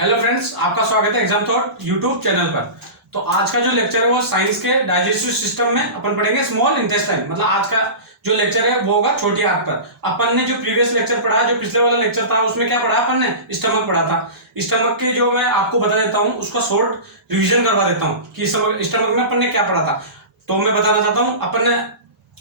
Hello friends, आपका स्वागत है एग्जाम थॉट यूट्यूब चैनल पर। तो आज का जो लेक्चर है वो साइंस के डाइजेस्टिव सिस्टम में अपन पढ़ेंगे स्मॉल इंटेस्टाइन। मतलब आज का जो लेक्चर है वो होगा छोटी आंत पर। अपन ने जो प्रीवियस लेक्चर पढ़ा, जो पिछले वाला लेक्चर था, उसमें क्या पढ़ा अपन ने? स्टमक पढ़ा था। स्टमक की जो मैं आपको बता देता हूँ उसका शॉर्ट रिविजन करवा देता हूँ कि स्टमक में अपन ने क्या पढ़ा था। तो मैं बताना चाहता हूँ, अपन ने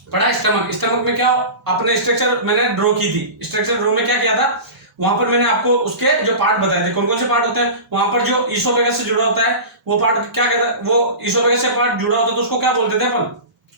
पढ़ा स्टमक में क्या अपने स्ट्रक्चर मैंने ड्रॉ की थी। स्ट्रक्चर ड्रॉ में क्या किया था, वहां पर मैंने आपको उसके जो पार्ट बताए थे, कौन कौन से पार्ट होते हैं। वहां पर जो ईसोफेगस से जुड़ा होता है वो पार्ट क्या कहता है, वो ईसोफेगस से पार्ट जुड़ा होता है तो उसको क्या बोलते थे अपन?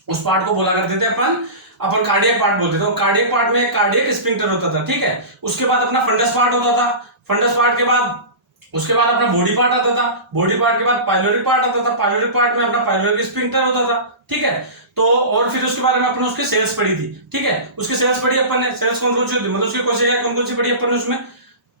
उस पार्ट को बोला करते थे अपन कार्डियक पार्ट बोलते थे। और कार्डियक पार्ट में कार्डियक स्फिंक्टर होता था, ठीक है। उसके बाद अपना फंडस पार्ट होता था। फंडस पार्ट के बाद उसके बाद अपना बॉडी पार्ट आता था। बॉडी पार्ट के बाद पाइलोरिक पार्ट आता था। पाइलोरिक पार्ट में अपना पाइलोरिक स्फिंक्टर होता था, ठीक है। तो और फिर उसके बारे में अपन उसके सेल्स पढ़ी थी, ठीक है। उसकी सेल्स पढ़ी अपन ने। सेल्स कौन कौन सी होती है, मतलब उसकी कोशिकाएं कौन कौन सी पढ़ी अपन ने उसमें?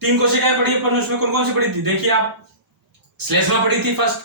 3 कोशिकाएं पढ़ी अपन ने उसमें। कौन कौन सी पढ़ी थी देखिए आप। श्लेष्मा पढ़ी थी फर्स्ट,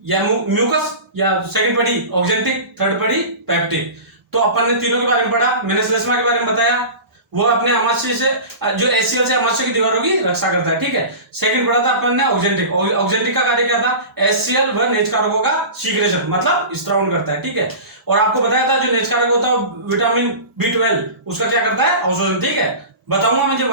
या म्यूकस, या सेकंड पढ़ी ऑक्जेंटिक, थर्ड पढ़ी पेप्टिक। तो अपन ने तीनों के बारे में पढ़ा। मैंने श्लेष्मा के बारे में बताया, वो अपने अमाशय से जो एचसीएल से अमाशय की दीवारों की रक्षा करता है, ठीक है। सेकंड पढ़ा था अपन ने ऑक्जेंटिक। ऑक्जेंटिक का कार्य क्या था? एचसीएल व नेजकारकों का सीक्रेशन, मतलब स्त्रावन करता है, ठीक है। और आपको बताया था जो नेजकारक होता है विटामिन B12, उसका क्या करता है? अवशोषण, ठीक है। बताऊंगा मैं जब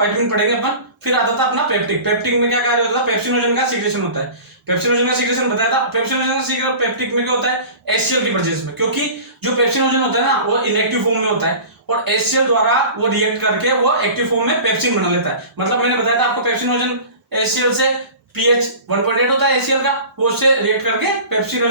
विटामिन पढ़ेंगे अपन। फिर आता था अपना पेप्टिक। पेप्टिक में क्या कार्य होता था? पेप्सिनोजन का सीक्रेशन होता है। पेप्सिनोजन का सीक्रेशन बताया था। पेप्सिनोजन का सीक्रेशन पेप्टिक में क्या होता है? एचसीएल की प्रेजेंस में, क्योंकि जो पेप्सिनोजन होता है ना वो इनएक्टिव फॉर्म में होता है और एचसीएल द्वारा वो रिएक्ट करके वो एक्टिव फॉर्म में पेप्सिन बना लेता है। मतलब मैंने बताया था आपको पेप्सिनोजन एचसीएल से pH 1.8 होता है एचसीएल का, वो उससे रिएक्ट करके पेप्सिन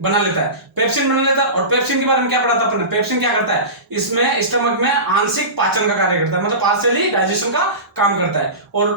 बना लेता है। पेप्सिन बना लेता है। और पेप्सिन के बारे में क्या पढ़ा था अपन ने? पेप्सिन क्या करता है? इसमें स्टमक में आंशिक पाचन का कार्य करता है, मतलब पार्शियली डाइजेशन का काम करता है। और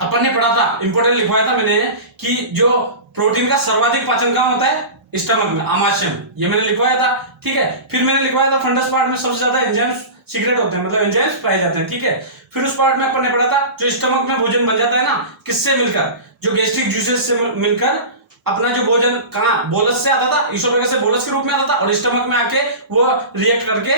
अपन ने पढ़ा था, इंपोर्टेंट लिखवाया था मैंने, कि जो प्रोटीन का सर्वाधिक पाचन कहां होता है? स्टमक में, आमाशय में। ये मैंने लिखवाया था, ठीक है। फिर मैंने लिखवाया था फंडस पार्ट में सबसे ज्यादा एंजाइम्स सीक्रेट होते हैं, मतलब एंजाइम्स पाए जाते हैं, ठीक है। फिर उस पार्ट में अपन ने पढ़ा था जो स्टमक में भोजन बन जाता है ना, किससे मिलकर? जो गैस्ट्रिक जूसेस से मिलकर अपना जो भोजन कहां? बोलस से आता था, ईसोफेगस से बोलस के रूप में आता था, और स्टमक में आके वो रिएक्ट करके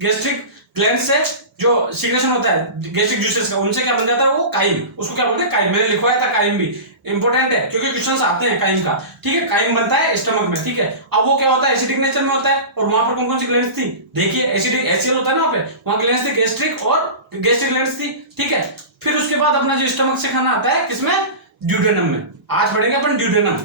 गैस्ट्रिक ग्लैंड से जो सीक्रेशन होता है गैस्ट्रिक जूसेस का, उनसे क्या बन जाता है? वो काइम। उसको क्या बोलते हैं? काइम। मैंने लिखवाया था काइम भी इंपॉर्टेंट है क्योंकि क्वेश्चंस आते हैं काइम का, ठीक है। काइम बनता है स्टमक में, ठीक है। अब वो क्या होता है? एसिडिक नेचर में होता है। और वहां पर कौन कौन सी ग्लैंड्स थी देखिए? एसिडिक एचसीएल होता है ना वहां पे, वहां ग्लैंड्स थी गैस्ट्रिक और गैस्ट्रिक ग्लैंड्स थी, ठीक है। फिर उसके बाद अपना जो स्टमक से खाना आता है किसमें? ड्यूडेनम में। आज पढ़ेंगे अपन ड्यूडेनम,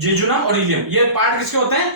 जेजुनम और इलियम। ये पार्ट किसके होते हैं?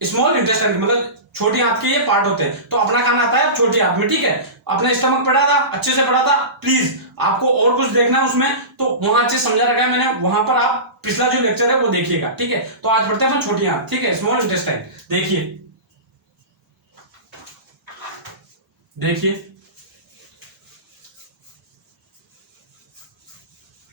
स्मॉल इंटेस्टाइन, मतलब छोटी आंत के ये पार्ट होते हैं। तो अपना खाना आता है छोटी आंत में, ठीक है। अपना स्टमक पढ़ा था, अच्छे से पढ़ा था। प्लीज आपको और कुछ देखना है उसमें तो वहां अच्छे समझा रखा है मैंने, वहां पर आप पिछला जो लेक्चर है वो देखिएगा, ठीक है। तो आज पढ़ते हैं अपन छोटी आंत, ठीक है, स्मॉल इंटेस्टाइन। देखिए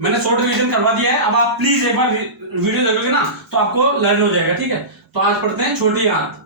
मैंने शॉर्ट रिवीजन करवा दिया है। अब आप प्लीज एक बार वीडियो देखोगे ना तो आपको लर्न हो जाएगा, ठीक है। तो आज पढ़ते हैं छोटी आंत।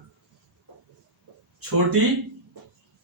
छोटी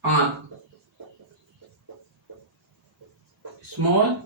आंत, स्मॉल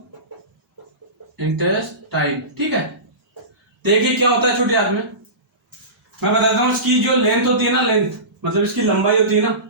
इंटेस्टाइन, ठीक है। देखिए क्या होता है छोटी आंत में। मैं बताता हूं, इसकी जो लेंथ होती है ना, लेंथ मतलब इसकी लंबाई होती है ना,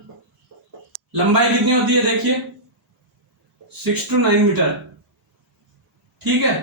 लंबाई कितनी होती है देखिए? 6 to 9 मीटर, ठीक है।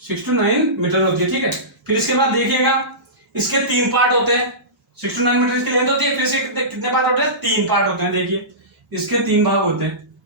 6 to 9 मीटर होती है, ठीक है। फिर इसके बाद देखिएगा इसके 3 पार्ट होते हैं। 6 to 9 मीटर इसकी लेंथ होती है। फिर इसके कितने पार्ट होते हैं? 3 पार्ट होते हैं। देखिए इसके 3 भाग होते हैं।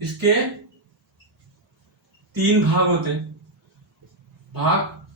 इसके 3 भाग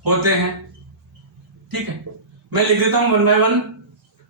होते हैं, ठीक है। मैं लिख देता हूं 1 by 1।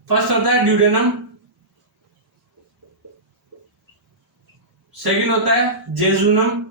फर्स्ट होता है ड्यूडेनम, सेकंड होता है जेजुनम,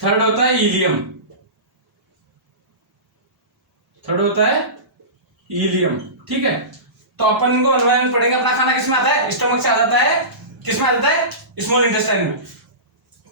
थर्ड होता है इलियम। ठीक है। तो अपन इनको अनवाय में पढ़ेंगे। अपना खाना किसमें आता है? स्टमक से आ जाता है। किसमें आ जाता है? स्मॉल इंटेस्टाइन में।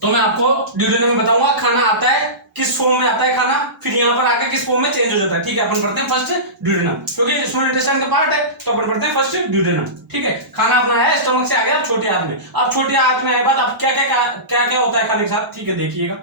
तो मैं आपको ड्यूडेनम में बताऊंगा खाना आता है किस फॉर्म में आता है खाना, फिर यहां पर आके किस फॉर्म में चेंज हो जाता है, ठीक है। अपन पढ़ते हैं फर्स्ट ड्यूडेनम, क्योंकि स्मॉल इंटेस्टाइन का पार्ट है तो अपन पढ़ते हैं फर्स्ट ड्यूडेनम, ठीक है। खाना अपना है स्टमक से आ गया छोटी आंत में। अब छोटी आंत में आए बाद अब क्या होता है खाने के साथ, ठीक है, देखिएगा।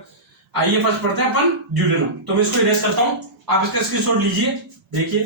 आइए फर्स्ट पढ़ते हैं अपन ड्यूडेनम। तो मैं इसको इरेज करता हूं, आप इसका स्क्रीनशॉट लीजिए, देखिए,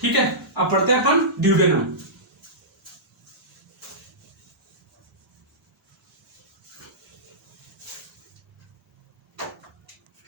ठीक है। अब पढ़ते हैं अपन ड्यूडेनम।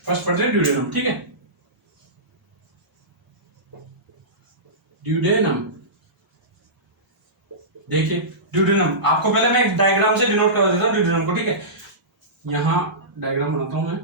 फर्स्ट पढ़ते हैं ड्यूडेनम, ठीक है। ड्यूडेनम, देखिए ड्यूडेनम, आपको पहले मैं एक डायग्राम से डिनोट करवा देता हूँ ड्यूडेनम को, ठीक है। यहां डायग्राम बनाता हूं मैं,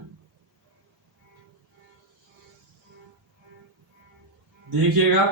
देखिएगा।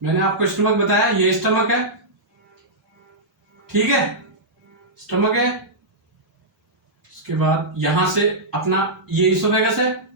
मैंने आपको स्टमक बताया, ये स्टमक है, ठीक है, स्टमक है। इसके बाद यहां से अपना ये इसोफेगस है,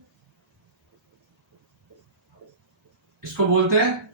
इसको बोलते हैं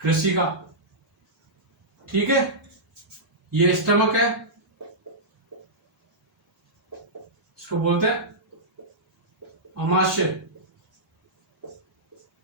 कृषिका, ठीक है। ये स्टमक है, इसको बोलते हैं अमाशय,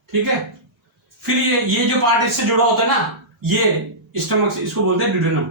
ठीक है। फिर ये जो पार्ट इससे जुड़ा होता है ना, ये स्टमक से, इसको बोलते हैं ड्यूडेनम,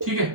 ठीक है।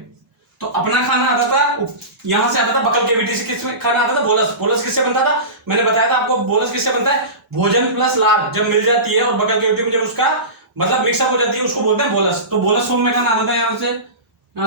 तो अपना खाना आता था यहां से, आता था बकल केविटी से। किसमें खाना आता था? बोलस। बोलस किससे बनता था? मैंने बताया था आपको, बोलस किससे बनता है? भोजन प्लस लार जब मिल जाती है और बकल केविटी में जब उसका मतलब मिक्सअप हो जाती है, उसको बोलते हैं बोलस। तो बोलस फॉर्म में खाना आता था यहां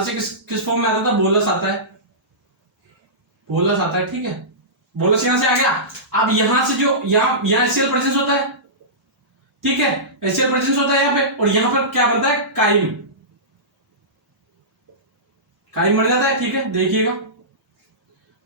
से किस फॉर्म में आता था? बोलस आता है, बोलस आता है, ठीक है। बोलस यहां से आ गया। अब यहां से जो यहां एचसीएल प्रेजेंस होता है, ठीक है, एचसीएल प्रेजेंस होता है यहां पे, और यहां पर क्या बनता है? काइम, काइम बन जाता है, ठीक है, देखिएगा।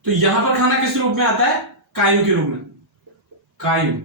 तो यहां पर खाना किस रूप में आता है? काइम के रूप में, काइम,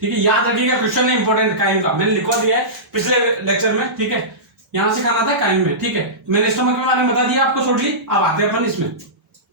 ठीक है। याद रखिएगा, क्वेश्चन है इंपॉर्टेंट काइम का, मैंने लिखवा दिया है पिछले लेक्चर में, ठीक है। यहां से खाना आता है काइम में, ठीक है। मैंने स्टमक के बारे में बता दिया आपको शॉर्टली। अब आते हैं अपन इसमें।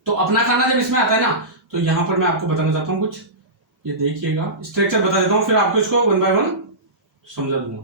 तो अपना खाना जब इसमें आता है ना, तो यहां पर मैं आपको बताना चाहता हूं कुछ, ये देखिएगा, स्ट्रक्चर बता देता हूं, फिर आपको इसको वन बाय वन समझा दूंगा,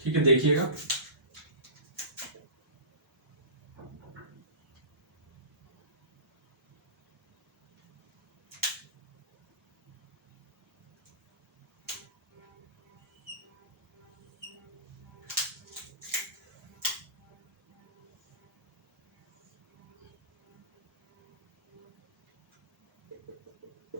ठीक है, देखिएगा।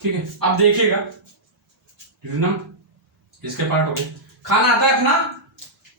ठीक है, अब देखिएगा, ड्यूडेनम इसके पार्ट हो गए। खाना आता है अपना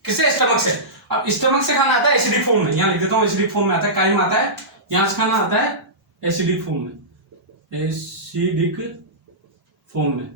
किसे? स्टमक से। अब स्टमक से खाना आता है एसिडिक फॉर्म में, यहां लिख देता हूं, एसिडिक फॉर्म में आता है, काइम आता है। यहां से खाना आता है एसिडिक फॉर्म में, एसिडिक फॉर्म में,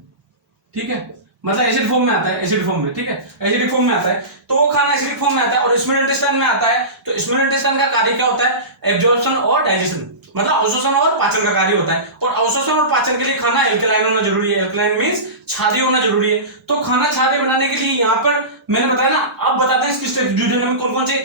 ठीक है, मतलब एसिड फॉर्म में आता है, एसिड फॉर्म में, ठीक है, एसिडिक फॉर्म में आता है। तो वो खाना एसिडिक फॉर्म में आता है और स्मॉल इंटेस्टाइन में आता है। तो स्मॉल इंटेस्टाइन का कार्य क्या होता है? एब्जॉर्प्शन और डाइजेशन, मतलब अवशोषण और पाचन का कार्य होता है। और अवशोषण और पाचन के लिए खाना एल्कलाइन होना जरूरी है। एल्कलाइन मींस क्षारीय होना जरूरी है। तो खाना क्षारीय बनाने के लिए यहाँ पर मैंने बताया ना, अब बताते हैं इसकी स्टेप, ड्यूडेनम में कौन कौन से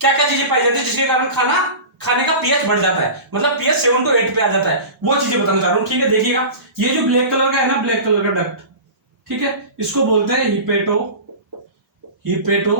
क्या क्या चीजें पाई जाती है जिसके कारण खाने का पीएच बढ़ जाता है, मतलब पीएच 7 to 8 पे आ जाता है। वो चीजें बताना चाह रहा हूँ, ठीक है। देखिएगा, ये जो ब्लैक कलर का है ना, ब्लैक कलर का डक्ट, ठीक है, इसको बोलते हैं हिपेटो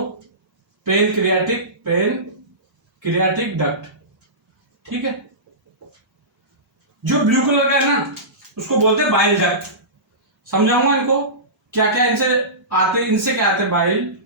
पेनक्रियाटिक डक्ट, ठीक है। जो ब्लू कलर का है ना, उसको बोलते हैं बाइल डक्ट। समझाऊंगा इनको क्या क्या इनसे आते, इनसे क्या आते हैं? बाइल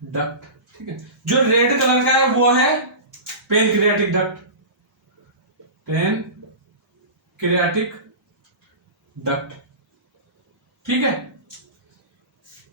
डक्ट, ठीक है। जो रेड कलर का है वो है पेनक्रियाटिक डक्ट, पेनक्रियाटिक डक्ट, ठीक है।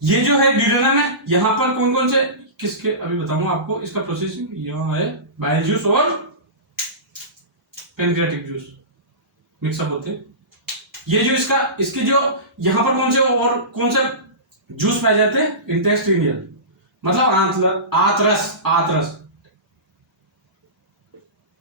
ये जो है ड्यूडेनम है, यहां पर कौन कौन से किसके अभी बताऊंगा आपको इसका प्रोसेसिंग। यहां है बाइल जूस और पेनक्रियाटिक जूस मिक्सअप होते हैं। ये जो इसकी जो यहां पर कौन से जूस पाए जाते हैं? इंटेस्टिनियल, मतलब आतरस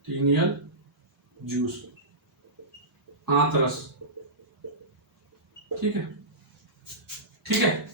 टीनियल जूस, आतरस, ठीक है, ठीक है।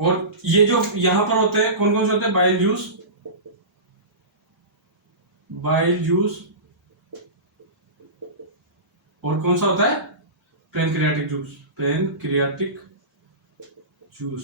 और ये जो यहां पर होते हैं कौन कौन से होते हैं? बाइल जूस और कौन सा होता है? Pancreatic juice.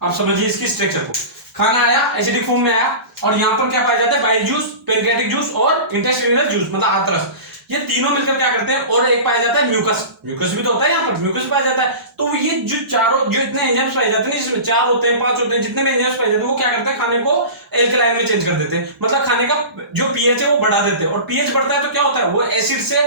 आप समझिए इसकी स्ट्रक्चर को। खाना आया, एसिडिक फॉर्म में आया, और यहां पर क्या पाया जाता है? बाइल जूस, पेनक्रियाटिक जूस और इंटेस्टिनल जूस, मतलब आतरस। ये तीनों मिलकर क्या करते हैं, और एक पाया जाता है म्यूकस, म्यूकस भी तो होता है यहाँ पर, म्यूकस पाया जाता है। तो ये जो चारों जो इतने एंजाइम्स पाए जाते हैं, जिसमें 4 होते हैं 5 होते हैं, जितने भी एंजाइम्स पाए जाते हैं वो क्या करते हैं, खाने को एल्कलाइन में चेंज कर देते हैं, मतलब खाने का जो पीएच है वो बढ़ा देते हैं। और पीएच बढ़ता है तो क्या होता है, वो एसिड से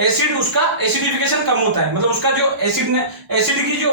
एसिड उसका एसिडिफिकेशन कम होता है, मतलब उसका जो एसिड की जो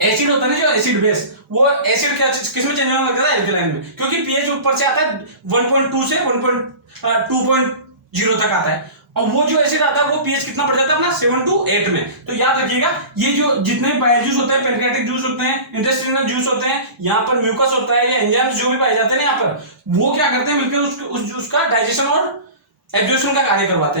एसिड होता है ना, जो एसिड बेस, वो एसिड क्या किस में चेंज होने लगता है, एल्कलाइन में, क्योंकि पीएच ऊपर से आता है 1.2 से 2.0 तक आता है। और वो जो एसिड आता है वो पीएच कितना बढ़ जाता है अपना 7 to 8 में। तो याद रखिएगा ये जो जितने बाइल जूस होते हैं, पैनक्रियाटिक जूस होते हैं, इंटेस्टिनल जूस होते हैं, यहाँ पर म्यूकस होता है, या एंजाइम्स जो भी पाए जाते हैं यहाँ पर, वो क्या करते हैं मिलकर उस जूस का डाइजेशन और एब्जॉर्प्शन का कार्य करवाते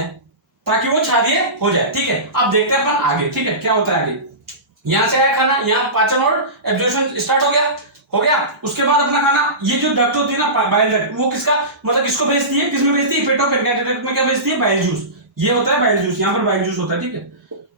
हैं, ताकि वो क्षारीय हो जाए। ठीक है, अब देखते हैं अपन आगे। ठीक है, क्या होता है आगे, यहां से आया खाना, यहाँ पाचन और एब्जॉर्प्शन स्टार्ट हो गया। उसके बाद अपना खाना, ये जो डक्ट होती है ना बाइल डक्ट, वो किसका मतलब किसको भेजती है, किसमें भेजती है, हेपेटो पैनक्रियाटिक डक्ट में क्या भेजती है, बाइल जूस। ये होता है बाइल जूस, यहाँ पर बाइल जूस होता है। ठीक है,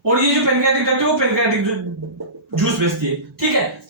और ये जो पैनक्रियाटिक डक्ट है वो पैनक्रियाटिक जूस भेजती है। ठीक है,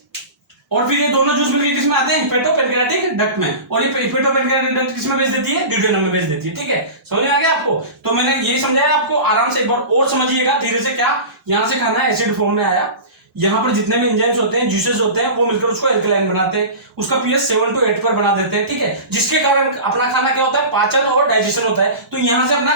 और फिर ये दोनों जूस मिलकर किसमें आते हैं, हेपेटो पैनक्रियाटिक डक्ट में, और ये हेपेटो पैनक्रियाटिक डक्ट किसमें भेज देती है, ड्यूडेनम में भेज देती है। ठीक है, समझ में आ गया आपको। तो मैंने ये समझाया आपको, आराम से एक बार और समझिएगा धीरे से। क्या, यहां से खाना एसिड फॉर्म में आया, यहाँ पर जितने भी एंजाइम्स होते हैं, जूसेस होते हैं, वो मिलकर उसको एल्कलाइन बनाते हैं, उसका पीएच 7 to 8 पर बना देते हैं। ठीक है, जिसके कारण अपना खाना क्या होता है, पाचन और डाइजेशन होता है। तो यहां से अपना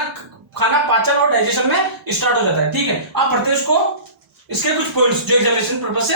खाना पाचन और डाइजेशन में स्टार्ट हो जाता है। ठीक है, आप पढ़ते हैं इसको, इसके कुछ पॉइंट्स जो एग्जामिनेशन पर्पज से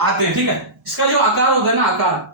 आते हैं। ठीक है, इसका जो आकार होता है ना, आकार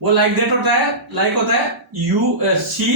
वो लाइक दैट होता है, लाइक होता है यू सी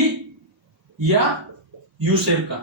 या यू शेप का।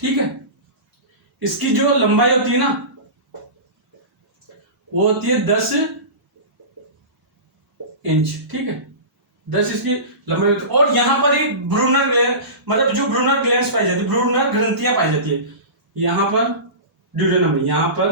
ठीक है, इसकी जो लंबाई होती है ना, वो होती है 10 इंच। ठीक है, 10 इसकी लंबाई होती है। और यहां पर ही ब्रूनर ग्लैंड, मतलब जो ब्रूनर ग्लैंड्स पाई जाती है, ब्रूनर ग्रंथियां पाई जाती है, यहां पर ड्यूडेनम, यहां पर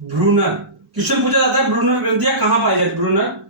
ब्रूनर। क्वेश्चन पूछा जाता है ब्रूनर ग्रंथियां कहां पाई जाती है, ब्रूनर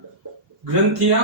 ग्रंथियां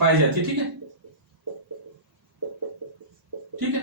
पाई जाती है। ठीक है, ठीक है,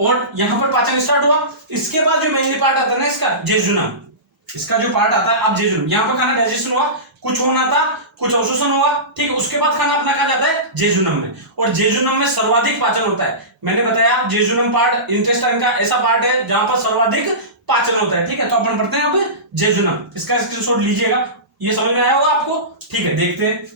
और यहां पर पाचन स्टार्ट हुआ। इसके बाद जो मेन पार्ट आता है ना इसका, जेजुनम, इसका जो पार्ट आता है अब जेजुनम, यहां पर खाना डाइजेशन हुआ, कुछ होना था, कुछ अवशोषण हुआ। ठीक है, उसके बाद खाना अपना कहा जाता है जेजुनम में, और जेजुनम में सर्वाधिक पाचन होता है। मैंने बताया जेजुनम पार्ट इंटेस्टाइन का ऐसा पार्ट है जहां पर सर्वाधिक पाचन होता है। ठीक है, तो अपन पढ़ते हैं अब जेजुनम, इसका स्क्रीनशॉट लीजिएगा, ये समझ में आया होगा आपको। ठीक है, देखते हैं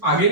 आगे।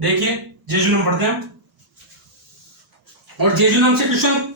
देखिए जेजुनम पढ़ते हैं, और जेजुनम से क्वेश्चन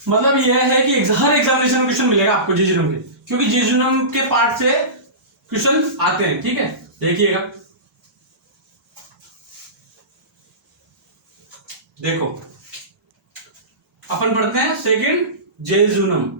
मतलब यह है कि हर एग्जामिनेशन में क्वेश्चन मिलेगा आपको जेजुनम के, क्योंकि जेजुनम के पार्ट से क्वेश्चन आते हैं। ठीक है, देखिएगा, देखो अपन पढ़ते हैं सेकंड जेजुनम,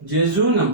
जेजुनम,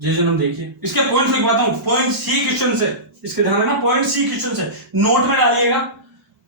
जेजुनम। देखिए इसके पॉइंट लिखवाता हूं, पॉइंट सी क्वेश्चन से, इसके ध्यान रखना, पॉइंट सी क्वेश्चन से नोट में डालिएगा।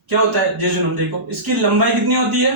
क्या होता है जेजुनम, देखो इसकी लंबाई कितनी होती है,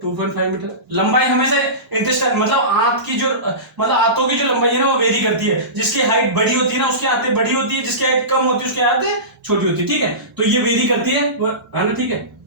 2.5 मीटर। लंबाई हमेशा इंटेस्टाइन मतलब आंत की जो मतलब आंतों की जो लंबाई है ना वो वेरी करती है। जिसकी हाइट बड़ी होती है ना उसकी आंतें बड़ी होती है, जिसकी हाइट कम होती है उसकी आंतें छोटी होती है। ठीक है, तो ये वेरी करती है ना। ठीक है,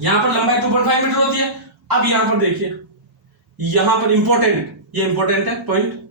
यहां पर लंबाई 2.5 मीटर होती है। अब यहां पर देखिए, यहां पर इंपॉर्टेंट, ये इंपॉर्टेंट है पॉइंट,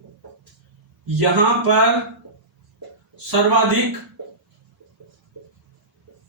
यहां पर सर्वाधिक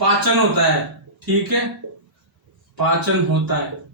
पाचन होता है। ठीक है, पाचन होता है,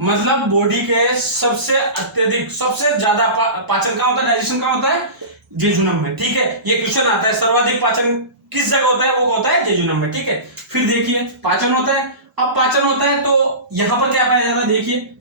मतलब बॉडी के सबसे अत्यधिक सबसे ज्यादा पाचन कहां होता है, डाइजेशन कहां होता है, जेजुनम में। ठीक है, ये क्वेश्चन आता है सर्वाधिक पाचन किस जगह होता है, वो होता है जेजुनम में। ठीक है, फिर देखिए पाचन होता है। अब पाचन होता है तो यहां पर क्या पाया जाता है, देखिए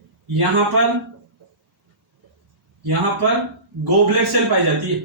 यहां पर गोबलेट सेल पाई जाती है,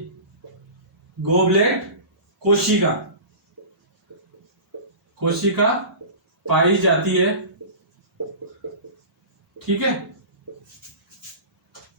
गोबलेट कोशिका, कोशिका पाई जाती है। ठीक है,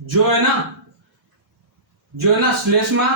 जो है ना श्लेष्मा,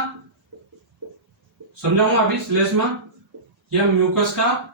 समझाऊंगा अभी, श्लेष्मा या म्यूकस का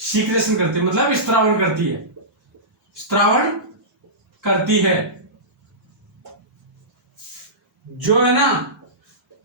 सीक्रेशन करती है, मतलब स्त्रावण करती है, स्त्रावण करती है। जो है ना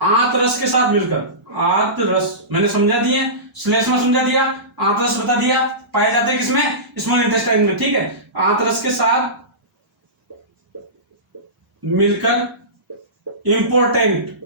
आंत रस के साथ मिलकर, आंत रस मैंने समझा दिए, श्लेष्मा समझा दिया, आंत रस बता दिया, पाए जाते हैं किसमें, स्मॉल इंटेस्टाइन में। ठीक है, आंत रस के साथ मिलकर इंपॉर्टेंट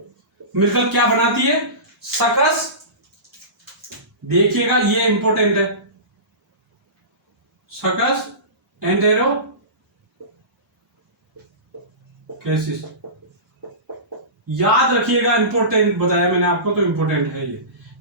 मिलकर क्या बनाती है, सकस, देखिएगा ये इंपॉर्टेंट है, सकस एंटेरोकेसिस, याद रखिएगा, इंपॉर्टेंट बताया मैंने आपको तो इंपॉर्टेंट है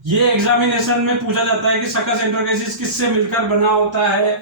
ये एग्जामिनेशन में पूछा जाता है कि सकस एंटेरोकेसिस किससे मिलकर बना होता है।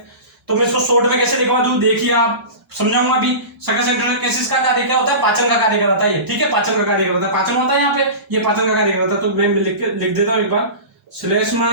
तो मैं इसको शॉर्ट में कैसे लिखवा दूं, देखिए आप, समझाऊंगा अभी। सकस एंटेरोकेसिस का कार्य क्या होता है, पाचन का कार्य कराता है ये, ठीक है, पाचन का कार्य कराता है, पाचन होता है यहाँ पे, ये पाचन का कार्य कराता है। तो मैं लिख देता हूं एक बार, श्लेष्मा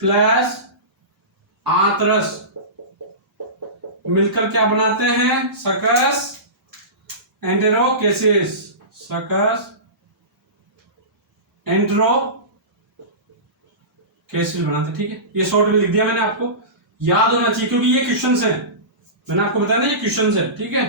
प्लस आंत्रस मिलकर क्या बनाते हैं, सकस एंटेरोकेसिस, सकस एंटेरोकेसिस बनाते, ठीक है। ये शॉर्ट में लिख दिया मैंने, आपको याद होना चाहिए क्योंकि ये क्वेश्चंस हैं, मैंने आपको बताया ना ये क्वेश्चंस है, ठीक है।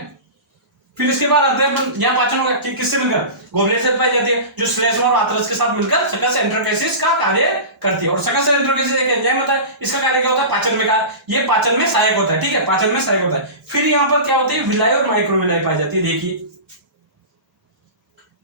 फिर इसके बाद आते हैं अपन, यहाँ पाचन होगा किससे मिलकर, गोबलेट से पाई जाती है, जो श्लेष्मा और आंत्रस के साथ मिलकर सकस एंटेरोकेसिस का कार्य करती है। और सकस एंटेरोकेसिस एक एंजाइम होता है, इसका कार्य क्या होता है, पाचन में ये पाचन में सहायक होता है, ठीक है, पाचन में सहायक होता है। फिर यहाँ पर क्या होती है, विलाई और माइक्रोविलाई पाई जाती है। देखिए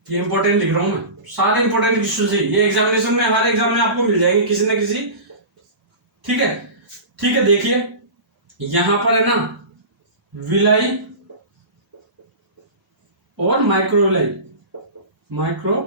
ये इंपॉर्टेंट लिख रहा हूं मैं, सारे इंपॉर्टेंट क्वेश्चन है ये, एग्जामिनेशन में हर एग्जाम में आपको मिल जाएंगे किसी न किसी, ठीक है, ठीक है। देखिए यहां पर है ना विलाई और माइक्रोविलाई, माइक्रोविलाई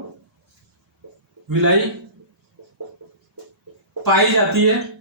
पाई जाती है,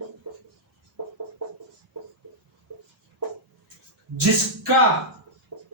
जिसका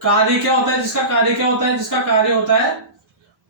कार्य क्या होता है, जिसका कार्य क्या होता है, जिसका कार्य होता है,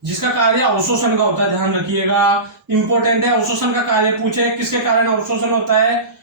जिसका कार्य अवशोषण का होता है। ध्यान रखिएगा, इंपॉर्टेंट है, अवशोषण का कार्य पूछे, किसके कारण अवशोषण होता है,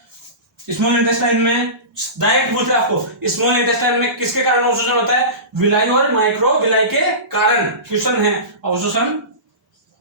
स्मॉल इंटेस्टाइन में, डायरेक्ट पूछे आपको, स्मॉल इंटेस्टाइन में किसके कारण अवशोषण होता है, विलाई और माइक्रो विलाई के कारण क्वेश्चन है, अवशोषण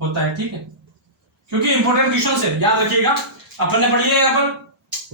होता है, ठीक है, क्योंकि इंपॉर्टेंट क्वेश्चन है, याद रखिएगा। अपन ने पढ़ लिया यहाँ पर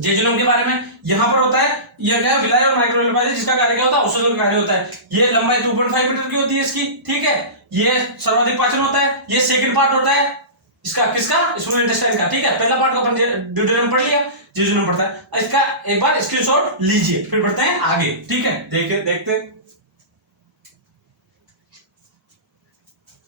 जेजुनम के बारे में, यहां पर होता है यह क्या, विलाई और माइक्रो विलाई, जिसका कार्य क्या होता है, अवशोषण का कार्य होता है। ये लंबाई 2.5 मीटर की होती है इसकी, ठीक है, ये सर्वाधिक पाचन होता है, ये सेकंड पार्ट होता है इसका, किसका, स्मॉल इंटेस्टाइन का, ठीक है। पहला पार्ट को अपन ड्यूडेनम पढ़ लिया, जेजुनम पढ़ता है, इसका एक बार स्क्रीनशॉट लीजिए, फिर बढ़ते हैं आगे, ठीक है। देखते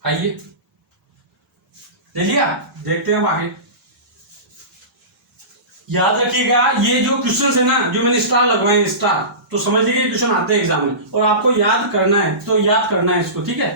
आइए, ले लिया, देखते हैं अब आगे। याद रखिएगा ये जो क्वेश्चन है ना, जो मैंने स्टार लगवाए स्टार, तो समझ लीजिए क्वेश्चन आते हैं एग्जाम में और आपको याद करना है, तो याद करना है इसको, ठीक है।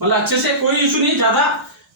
मतलब अच्छे से, कोई इशू नहीं,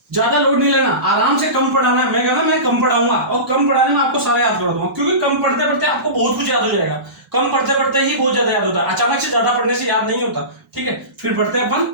ज्यादा लोड नहीं लेना, आराम से कम पढ़ाना है। मैं कहना मैं कम पढ़ाऊंगा और कम पढ़ाने में आपको सारा याद करा दूंगा, क्योंकि कम पढ़ते पढ़ते आपको बहुत कुछ याद हो जाएगा, कम पढ़ते पढ़ते ही बहुत ज्यादा याद होता है, अचानक से ज्यादा पढ़ने से याद नहीं होता, ठीक है। फिर पढ़ते हैं अपन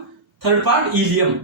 थर्ड पार्ट, इलियम।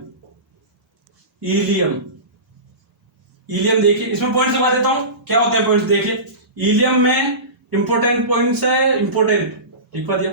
इलियम देखिए, इसमें पॉइंट्स बता देता हूं, क्या होते हैं पॉइंट्स, देखिए इलियम में इंपॉर्टेंट पॉइंट्स है, इंपॉर्टेंट लिखवा दिया,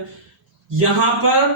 यहां पर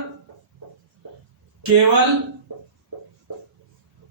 केवल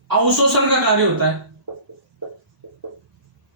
अवशोषण का कार्य होता है,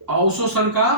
अवशोषण का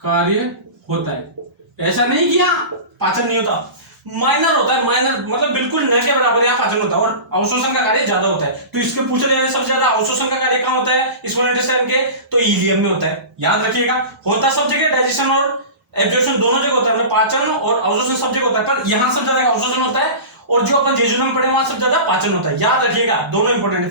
कार्य होता है, ऐसा नहीं कि यहां पाचन नहीं होता, माइनर होता है, माइनर मतलब बिल्कुल न के बराबर यहाँ पाचन होता है और अवशोषण का कार्य ज्यादा होता है। तो इसके पूछे जाने सबसे ज्यादा अवशोषण का कार्य कहां होता है, स्मॉल इंटेस्टाइन के, तो इलियम में होता है। याद रखिएगा, होता सब जगह, डाइजेशन और एब्जॉर्प्शन दोनों जगह होता है, पाचन और अवशोषण सब जगह होता है, पर यहां सब ज्यादा अवशोषण होता है और जो अपन जेजुनम में पढ़े वहां सब ज्यादा पाचन होता है। याद रखिएगा, दोनों इंपॉर्टेंट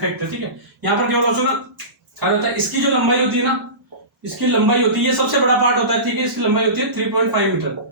फैक्ट है, ठीक है। यहाँ पर केवल अवशोषण कार्य होता है। इसकी जो लंबाई होती है ना, इसकी लंबाई होती है, ये सबसे बड़ा पार्ट होता है, ठीक है, इसकी लंबाई होती है 3.5 मीटर,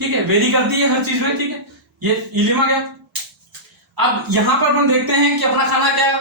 ठीक है, वेरी करती है हर चीज में, ठीक है। ये इलियम आ गया। अब यहां पर अपन देखते हैं कि अपना खाना क्या,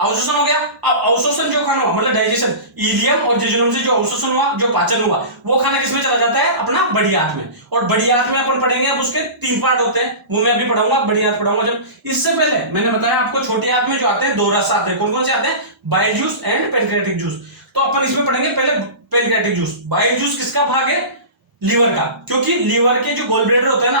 अवशोषण हो गया। अब अवशोषण जो खाना हुआ मतलब डाइजेशन, इलियम और जेजुनम से जो अवशोषण हुआ, जो पाचन हुआ, वो खाना किसमें चला जाता है, अपना बड़ी आंत में। और बड़ी आंत में अपन पढ़ेंगे, अब उसके 3 पार्ट होते हैं, वो मैं अभी पढ़ाऊंगा, बड़ी आंत पढ़ाऊंगा जब। इससे पहले मैंने बताया आपको छोटी आंत में जो आते हैं 2 रस आते हैं, कौन कौन से आते हैं, bile juice and pancreatic juice. तो अपन इसमें पढ़ेंगे पहले पैनक्रियाटिक जूस। बाइल जूस किसका भाग है, लीवर का, क्योंकि लीवर के जो गोल ब्लैडर होता है ना,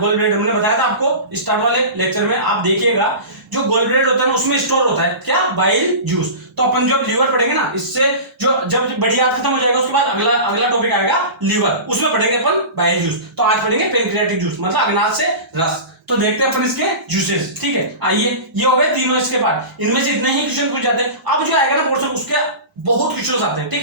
गोल ब्लैडर मैंने बताया था आपको स्टार्ट वाले लेक्चर में, आप देखिएगा जो गोल ब्लैडर होता है ना, उसमें स्टोर होता है क्या, बाइल जूस। तो अपन जब लीवर पढ़ेंगे ना, इससे जो जब बड़ी आंत खत्म हो जाएगा उसके बाद अगला टॉपिक आएगा लीवर, उसमें पढ़ेंगे अपन बाइल जूस। तो आज पढ़ेंगे पैनक्रियाटिक जूस, मतलब अग्नाशय से रस। तो देखते हैं अपन इसके जूसेस, ठीक है। आइए, ये हो गए तीनों इसके पार्ट, इनमें से इतने ही क्वेश्चन पूछ जाते हैं। अब जो आएगा ना पोर्शन, उसके बहुत क्वेश्चन आते हैं, ठीक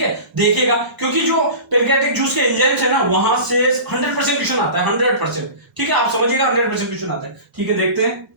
है, देखिएगा, क्योंकि जो पैनक्रियाटिक जूस के एंजाइम्स है ना, वहां से 100% क्वेश्चन आता है, 100%, ठीक है, आप समझिएगा 100% क्वेश्चन आता है, ठीक है। देखते हैं,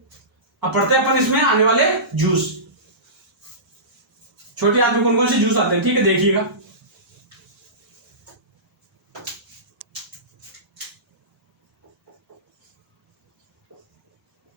अब पढ़ते हैं अपन इसमें आने वाले जूस। छोटी आंत में कौन कौन से जूस आते हैं, ठीक है, देखिएगा।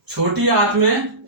छोटी आंत में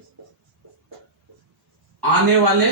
आने वाले,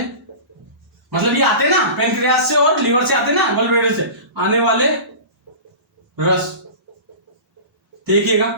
मतलब ये आते ना पेनक्रियास से और लीवर से आते ना, गॉलब्लैडर से आने वाले रस, देखिएगा।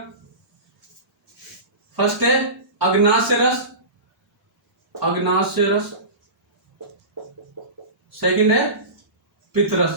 फर्स्ट है अग्नाशय रस, अग्नाशय रस। सेकंड है पित्तरस,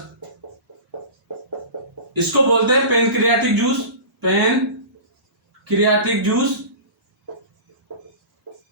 इसको बोलते हैं पेनक्रियाटिक जूस, पेनक्रियाटिक जूस।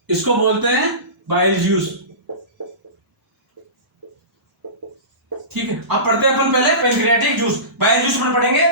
इसको बोलते हैं बाइल जूस, ठीक है। अब पढ़ते हैं अपन पहले पेनक्रियाटिक जूस। बाइल जूस अपन पढ़ेंगे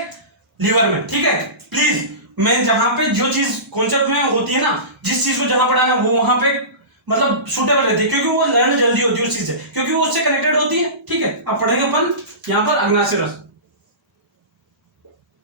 लीवर में, ठीक है। प्लीज, मैं जहां पे जो चीज कॉन्सेप्ट में होती है ना, जिस चीज को जहां पढ़ाना वो वहां पे मतलब सुटेबल रहती है, क्योंकि वो लर्न जल्दी होती है उस चीज से, क्योंकि वो उससे कनेक्टेड होती है, ठीक है। अब पढ़ेंगे अपन यहां पर अग्नाशय रस,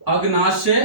अग्नाशय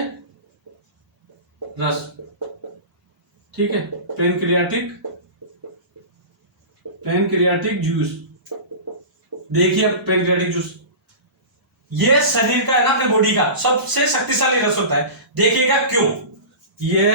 रस, ठीक है। पेनक्रियाटिक जूस, देखिए पेनक्रियाटिक जूस, ये शरीर का है ना, अपने बॉडी का सबसे शक्तिशाली रस होता है। देखिएगा क्यों, ये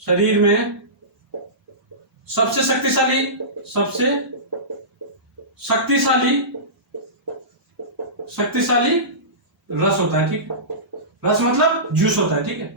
शरीर में सबसे शक्तिशाली रस होता है, ठीक। रस मतलब जूस होता है, ठीक है,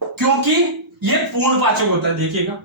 क्योंकि ये पूर्ण पाचक होता है। देखिएगा,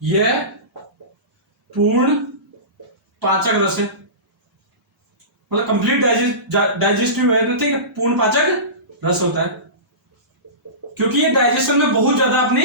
ये पूर्ण पाचक रस है, मतलब कंप्लीट डाइजेस्टिव है, ठीक है, पूर्ण पाचक रस होता है, क्योंकि ये डाइजेशन में बहुत ज्यादा अपनी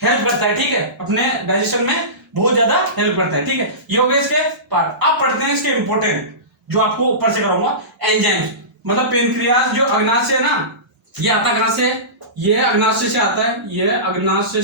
हेल्प करता है, ठीक है, अपने डाइजेशन में बहुत ज्यादा हेल्प करता है, ठीक है। ये हो गए इसके पार्ट। अब पढ़ते हैं इसके इंपोर्टेंट, जो आपको ऊपर से कराऊंगा, एंजाइम्स। मतलब पेनक्रियास जो अग्नाशय है ना, ये आता कहां से, ये अग्नाशय से आता है, ये अग्नाशय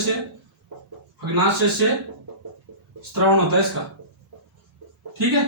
से स्त्रावण होता है इसका, ठीक है,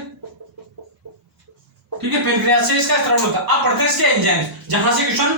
ठीक है, पेनक्रियास से इसका स्त्रावण होता है। अब पढ़ते हैं इसके एंजाइम्स, जहां से क्वेश्चन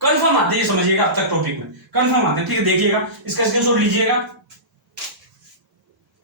कंफर्म आते हैं, ये समझिएगा, अब तक टॉपिक में कंफर्म आते हैं, ठीक है। देखिएगा, इसका स्क्रीनशॉट लीजिएगा,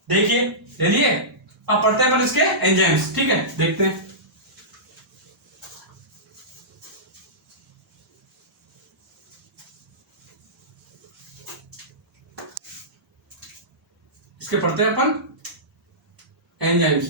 देखिए, ले लिए। अब पढ़ते हैं पर इसके एंजाइम्स, ठीक है, देखते हैं। इसके पढ़ते हैं अपन एंजाइम्स,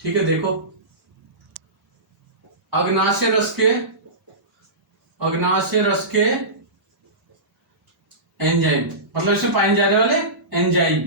ठीक है। देखो, अग्नाशय रस के एंजाइम, मतलब इसमें पाए जाने वाले एंजाइम,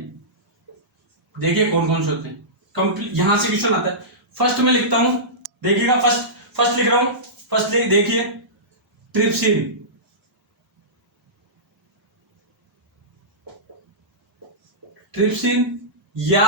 देखिए कौन कौन से होते हैं। कंप्लीट यहां से क्वेश्चन आता है। फर्स्ट में लिखता हूं, देखिएगा, फर्स्ट लिख रहा हूं, देखिए, ट्रिप्सिन, या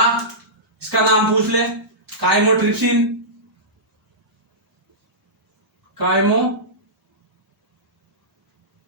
इसका नाम पूछ ले, काइमोट्रिप्सिन,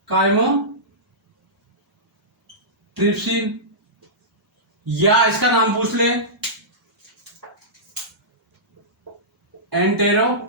काइमोट्रिप्सिन, या इसका नाम पूछ ले, एंटेरोकाइनेज।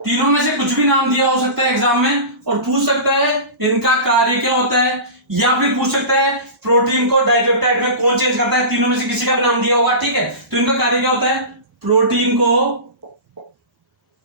तीनों में से कुछ भी नाम दिया हो सकता है एग्जाम में, और पूछ सकता है इनका कार्य क्या होता है, या फिर पूछ सकता है प्रोटीन को डाइपेप्टाइड में कौन चेंज करता है। तीनों में से किसी का भी नाम दिया होगा, ठीक है। तो इनका कार्य क्या होता है, प्रोटीन को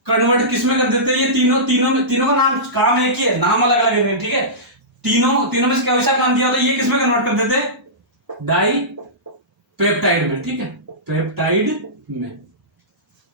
कन्वर्ट किस में कर देते हैं। ये तीनों का नाम, काम एक ही है, नाम अलग अलग है, ठीक है। तीनों में से क्या वैसा नाम दिया होता है, ये किस में कन्वर्ट कर देते हैं, डाइपेप्टाइड में, ठीक है, पेप्टाइड में।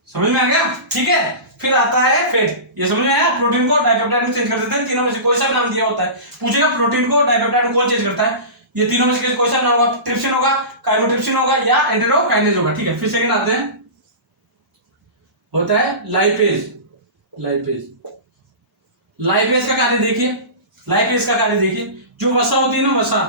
समझ में आ गया, ठीक है। फिर आता है फैट, ये समझ में आया, प्रोटीन को डाइपेप्टाइड में चेंज कर देते हैं। तीनों में से कोई सा भी नाम दिया होता है, पूछेगा प्रोटीन को डाइपेप्टाइड में कौन चेंज करता है, ये तीनों में से कोई सा नाम होगा, ट्रिप्सिन होगा, काइमोट्रिप्सिन होगा, या एंटेरोकाइनेज होगा, ठीक है। फिर सेकंड आते हैं, होता है लाइपेज का कार्य देखिए, जो वसा होती है ना, वसा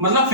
मतलब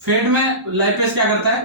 फैट में लाइपेज क्या करता है,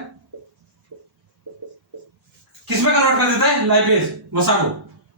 किस में कन्वर्ट कर देता है, लाइपेज, वसा को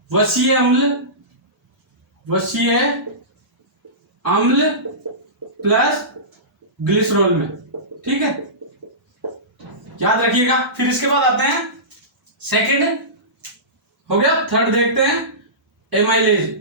वसीय अम्ल प्लस ग्लिसरॉल में, ठीक है, याद रखिएगा। फिर इसके बाद आते हैं, सेकंड हो गया, थर्ड देखते हैं, एमाइलेज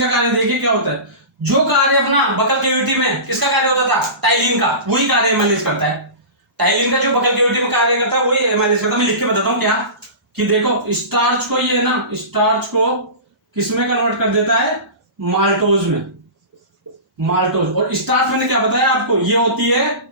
का कार्य देखिए क्या होता है। जो कार्य अपना बकल कैविटी में किसका कार्य होता था, टाइलिन का, वही कार्य एमाइलेज करता है। टाइलिन का जो बकल कैविटी में कार्य करता है वही एमाइलेज करता है। मैं लिख के बताता हूँ क्या, कि देखो स्टार्च को, ये ना स्टार्च को किसमें कन्वर्ट कर देता है, माल्टोज में, माल्टोज। और स्टार्च मैंने क्या बताया आपको, ये होती है,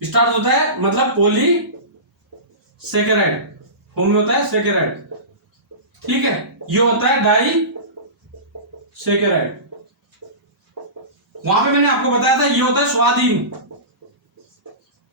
स्टार्च होता है मतलब पॉली सेकेराइड, फॉर्म में होता है सेकेराइड, ठीक है। ये होता है डाई सेकेराइड। वहां पे मैंने आपको बताया था ये होता है स्वादहीन,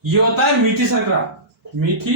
ये होता है मीठी शर्करा, मीठी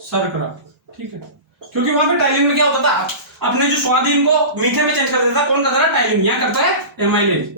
शर्करा, ठीक है। क्योंकि वहां पे टाइलिन में क्या होता था, अपने जो स्वादहीन को मीठे में चेंज कर देता था, कौन करता था, टाइलिन। यहां करता है एमाइलेज,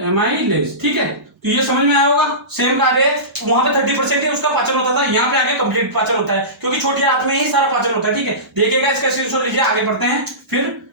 एमाइलेज, ठीक है। तो ये समझ में आया होगा, सेम कार्य है। वहां पे 30% ही उसका पाचन होता था, यहाँ पे आगे कंप्लीट पाचन होता है, क्योंकि छोटी आंत में ही सारा पाचन होता है, ठीक है। देखिएगा इसका स्क्रीनशॉट लीजिए, आगे बढ़ते हैं। फिर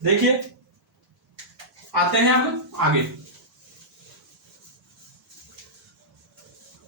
देखिए आते हैं अब आगे।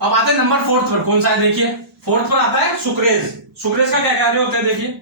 अब आते हैं नंबर 4 पर, कौन सा है देखिए, 4 पर आता है सुक्रेज। सुक्रेज का क्या कार्य होता है देखिए,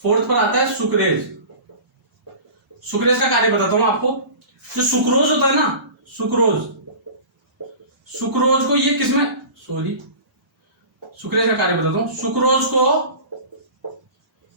4 पर आता है सुक्रेज। सुक्रेज का कार्य बताता हूं आपको। जो सुक्रोज होता है ना, सुक्रोज, सुक्रोज को ये किसमें, सॉरी, सुक्रेज का कार्य बताता हूं। सुक्रोज को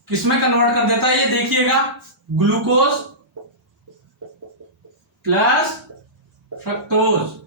किसमें कन्वर्ट कर देता है, ये देखिएगा, ग्लूकोज प्लस फ्रक्टोज।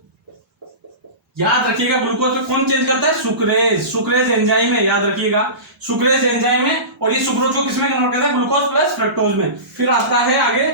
याद रखिएगा, ग्लूकोज को कौन चेंज करता है, सुक्रेज, सुक्रेज एंजाइम है, याद रखिएगा, सुक्रेज एंजाइम है। और ये सुक्रोज को किसमें कन्वर्ट करता है, ग्लूकोज प्लस फ्रक्टोज में। फिर आता है आगे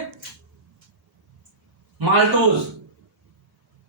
माल्टोज,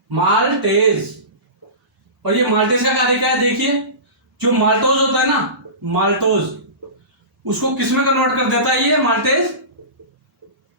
माल्टेज। और ये माल्टेज का कार्य क्या है देखिए, जो माल्टोज होता है ना, माल्टोज, उसको किसमें कन्वर्ट कर देता है, ये माल्टेज,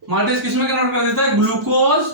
माल्टेज किसमें कन्वर्ट कर देता है, ग्लूकोज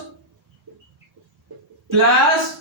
प्लस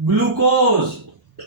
ग्लूकोज।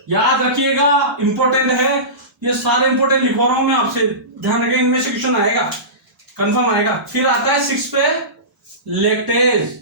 याद रखिएगा, इंपॉर्टेंट है, ये सारे इंपॉर्टेंट लिखवा रहा हूं मैं आपसे, ध्यान रखिए, इनमें से क्वेश्चन आएगा, कंफर्म आएगा। फिर आता है 6 पे लैक्टेज।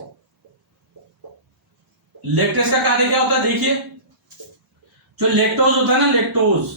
लैक्टेज का कार्य क्या होता है देखिए, जो लैक्टोज होता है ना, लैक्टोज,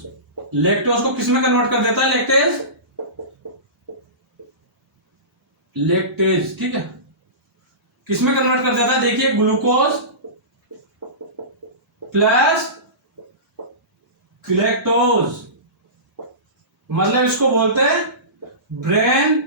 लैक्टोज को किसमें कन्वर्ट कर देता है, लैक्टेज, लैक्टेज, ठीक है, किसमें कन्वर्ट कर देता है देखिए, ग्लूकोज प्लस ग्लैक्टोज, मतलब इसको बोलते हैं ब्रेन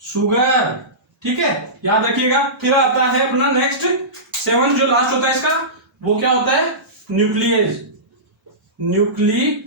शुगर, ठीक है, याद रखिएगा। फिर आता है अपना नेक्स्ट 7, जो लास्ट होता है इसका, वो क्या होता है, न्यूक्लियेज, न्यूक्लियेज।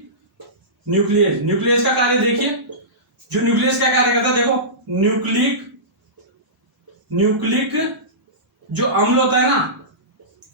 न्यूक्लियस का कार्य देखिए, जो न्यूक्लियस क्या कार्य करता है देखो, न्यूक्लिक जो अम्ल होता है ना,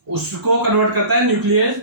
उसको कन्वर्ट करता है न्यूक्लियेज,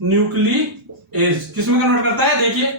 न्यूक्लियेज किसमें कन्वर्ट करता है देखिए,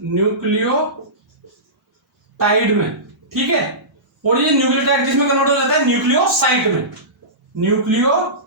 न्यूक्लियोटाइड में, ठीक है। और ये न्यूक्लियोटाइड किसमें कन्वर्ट हो जाता है, न्यूक्लियोसाइट में, न्यूक्लियोसाइट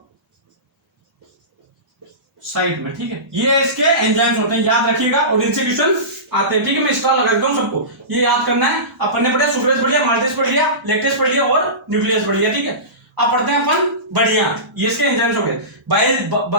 में, ठीक है। ये इसके एंजाइम्स होते हैं, याद रखिएगा, और इनसे क्वेश्चन आते हैं, ठीक है। मैं स्टार लगा देता हूं सबको, ये याद करना है। अपन ने पढ़ा सुक्रेज पढ़ लिया, माल्टेज पढ़ लिया, लैक्टेज पढ़ लिया और न्यूक्लियस पढ़ लिया, ठीक है। अब पढ़ते हैं अपन बढ़िया, ये इसके एंजाइम्स हो गए।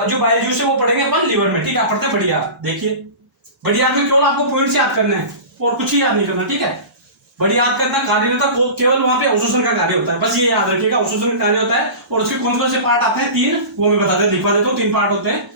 जो बाइल जूस है वो पढ़ेंगे अपन लीवर में, ठीक है। पढ़ते हैं बढ़िया, देखिए बढ़िया में केवल आपको पॉइंट्स याद करना है और कुछ ही याद नहीं करना, ठीक है। बढ़िया याद करना, कार्य होता है केवल वहां पे अवशोषण का कार्य होता है, बस ये याद रखिएगा, अवशोषण का कार्य होता है। और उसके कौन कौन से पार्ट आते हैं, 3, वो मैं बताते दिखवा देता हूँ, 3 पार्ट होते हैं,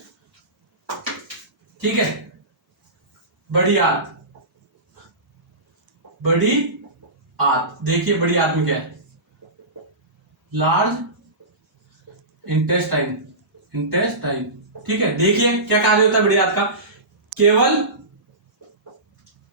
ठीक है। बड़ी आंत, बड़ी आंत, देखिए बड़ी आंत में क्या है, लार्ज इंटेस्टाइन, ठीक है। देखिए क्या कार्य होता है बड़ी आंत का, केवल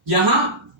यहां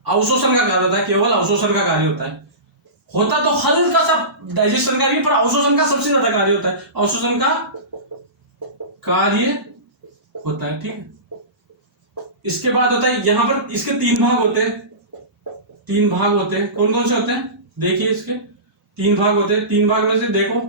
अवशोषण का कार्य होता है, केवल अवशोषण का कार्य होता है। होता तो हल्का सा डाइजेशन का भी, पर अवशोषण का सबसे ज्यादा कार्य होता है, अवशोषण का कार्य होता है, ठीक है। इसके बाद होता है यहां पर, इसके 3 भाग होते हैं, 3 भाग होते हैं, कौन कौन से होते हैं देखिए, इसके 3 भाग होते हैं। 3 भाग में से देखो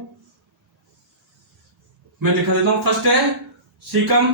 मैं लिखा देता हूं, फर्स्ट है सीकम,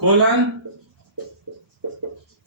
कोलन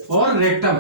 और रेक्टम।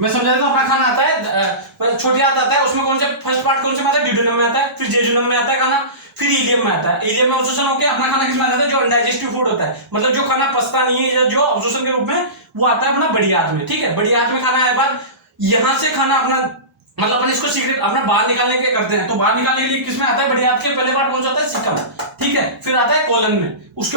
मैं समझा देता हूं, अपना खाना आता है, छोटी आंत आता है, उसमें कौन से फर्स्ट पार्ट कौन से में आता है, ड्यूडेनम में आता है, फिर जेजुनम में आता है खाना, फिर इलियम में आता है, इलियम में अब्जॉर्प्शन होकर अपना खाना किस में आता है, जो अनडाइजेस्टिव फूड होता है, मतलब जो खाना पचता नहीं है या जो अब्जॉर्प्शन के रूप में वो आता है अपना बड़ी आंत में, ठीक है। बड़ी आंत में खाना आने बाद यहां से खाना अपना मतलब अपन इसको सीक्रेट अपना बाहर निकालने के करते हैं, तो बाहर निकालने के लिए किसमें आता है, बड़ी आंत के पहले पार्ट कौन सा होता है, सीकम, ठीक है। फिर आता है कोलन में, उसके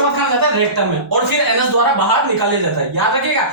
बाद खाना जाता है रेक्टम में और फिर एनस द्वारा बाहर निकाले जाता है। याद रखिएगा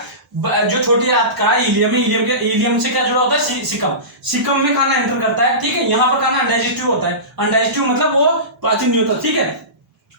जो छोटी आंत का इलियम है, इलियम से क्या जुड़ा होता है, सीकम, सीकम में खाना एंटर करता है, ठीक है। यहाँ पर खाना अनडाइजेस्टिव होता है, अनडाइजेस्टिव मतलब वो पाचन नहीं होता, ठीक है,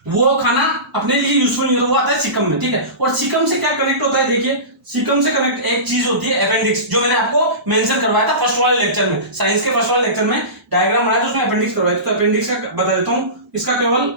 वो खाना अपने लिए यूजफुल नहीं होता, वो आता है सीकम में, ठीक है। और सीकम से क्या कनेक्ट होता है, देखिए सीकम से कनेक्ट एक चीज होती है अपेंडिक्स, जो मैंने आपको मेंशन करवाया था फर्स्ट वाले लेक्चर में, साइंस के फर्स्ट वाले लेक्चर में डायग्राम बनाया था, उसमें अपेंडिक्स करवाया था। तो अपेंडिक्स का बता देता हूं, इसका केवल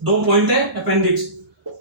2 पॉइंट है। अपेंडिक्स,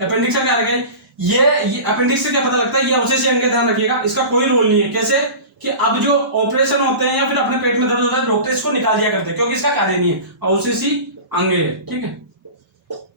अपेंडिक्स का क्या रखें, ये अपेंडिक्स से क्या पता लगता है, ये अवशेष अंग, ध्यान रखिएगा, इसका कोई रोल नहीं है। कैसे कि अब जो ऑपरेशन होते हैं या फिर अपने पेट में दर्द होता है, डॉक्टर इसको निकाल दिया करते हैं, क्योंकि इसका कार्य नहीं है, अवशेषी अंग है, ठीक है।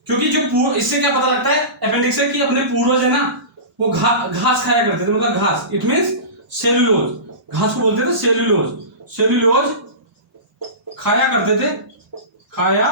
क्योंकि जो इससे क्या पता लगता है अपेंडिक्स से कि अपने पूर्वज है ना, वो घास खाया करते थे, मतलब घास, इट मींस सेल्यूलोज, घास को बोलते थे सेल्यूलोज, सेल्यूलोज खाया करते थे, खाया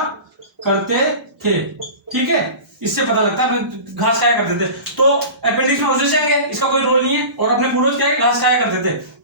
करते थे, ठीक है। इससे पता लगता है घास खाया करते थे। तो अपेंडिक्स में अवशेष है, इसका कोई रोल नहीं है, और अपने पूर्वज क्या है, घास खाया करते थे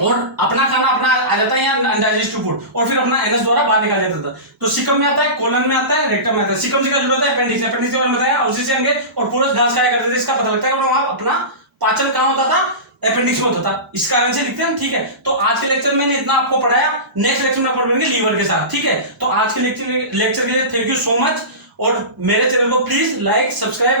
और अपना खाना अपना आ जाता है यहाँ अनडाइजेस्टिव फूड, और फिर अपना एनस द्वारा बाहर निकाला जाता था। तो सीकम में आता है, कोलन में आता है, रेक्टम में आता है। सीकम से क्या जुड़ा होता है, अपेंडिक्स, अपेंडिक्स के बारे में बताया, अवशेष अंग और पूर्वज घास खाया करते थे, इसका पता लगता है कि वहां अपना पाचन कहां होता था, अपेंडिक्स में होता था, इस कारण से लिखते हैं, ठीक है। तो आज के लेक्चर में मैंने इतना आपको पढ़ाया, नेक्स्ट लेक्चर में पढ़ेंगे लीवर के साथ, ठीक है। तो आज के लेक्चर के लिए थैंक यू सो मच, और मेरे चैनल को प्लीज लाइक, सब्सक्राइब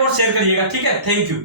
और शेयर करिएगा, ठीक है। Thank you.